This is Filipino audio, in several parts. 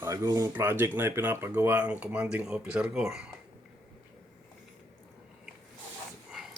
Bagong project na ipinapagawa ang commanding officer ko.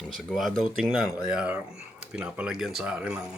Masagawa daw tingnan, kaya pinapalagyan sa akin ng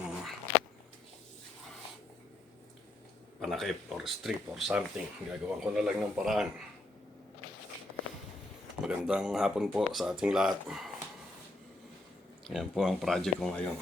panakip or strip or something. Gagawa ko na lang ng paraan. Magandang hapon po sa ating lahat. Yan po ang project ko ngayon.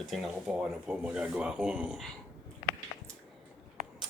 Titingnan ko po ano po magagawa kong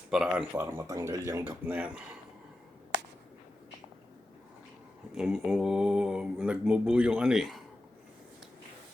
paraan para matanggal yung gap na yan. Nagmubo yung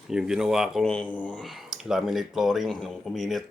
yung ginawa kong laminate flooring nung uminit.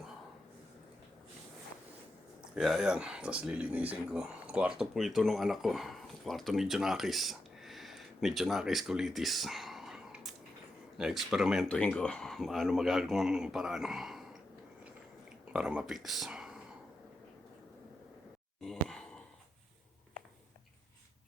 Kaya yan, tapos lilinisin ko. Kwarto po ito nung anak ko. Kwarto ni Jonakis. Ni Jonakis Colitis. Na-eksperimentuhin ko. Maano magagawang paraan para ma-fix.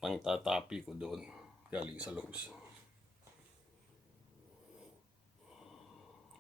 Pangtatapi ko doon. Galing sa Lowe's.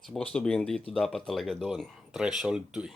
Supposed to be hindi ito dapat talaga doon. Threshold to eh.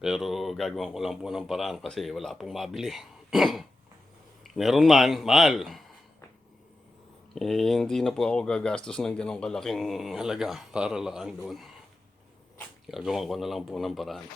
Pero gagawin ko lang po ng paraan kasi wala pong mabili. Meron man, mahal. Hindi na po ako gagastos ng ganong kalaking halaga para lang doon. Gagawin ko na lang po ng paraan.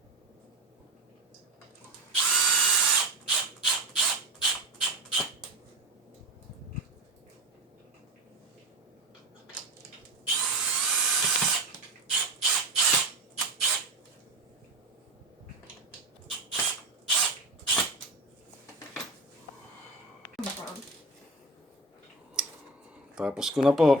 Tapos ko na po.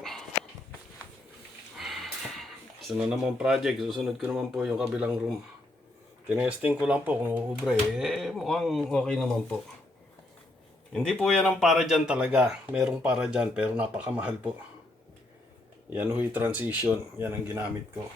Isa na naman project. Susunod ko naman po yung kabilang room. Tinesting ko lang po kung uubra mukhang okay naman po. Hindi po yan ang para dyan talaga. Merong para dyan pero napakamahal po. Yan huy transition. Yan ang ginamit ko.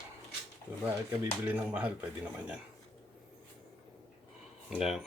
So, bakit ka bibili ng mahal? Pwede naman yan. Yan.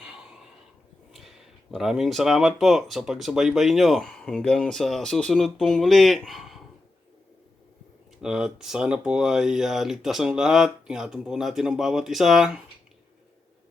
Maraming salamat po sa pagsubaybay nyo. Hanggang sa susunod pong muli. At sana po ay ligtas ang lahat. Ingatan po natin ang bawat isa.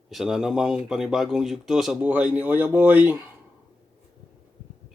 Isa na namang panibagong yugto sa buhay ni Oya Boy.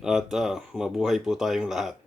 At mabuhay po tayong lahat.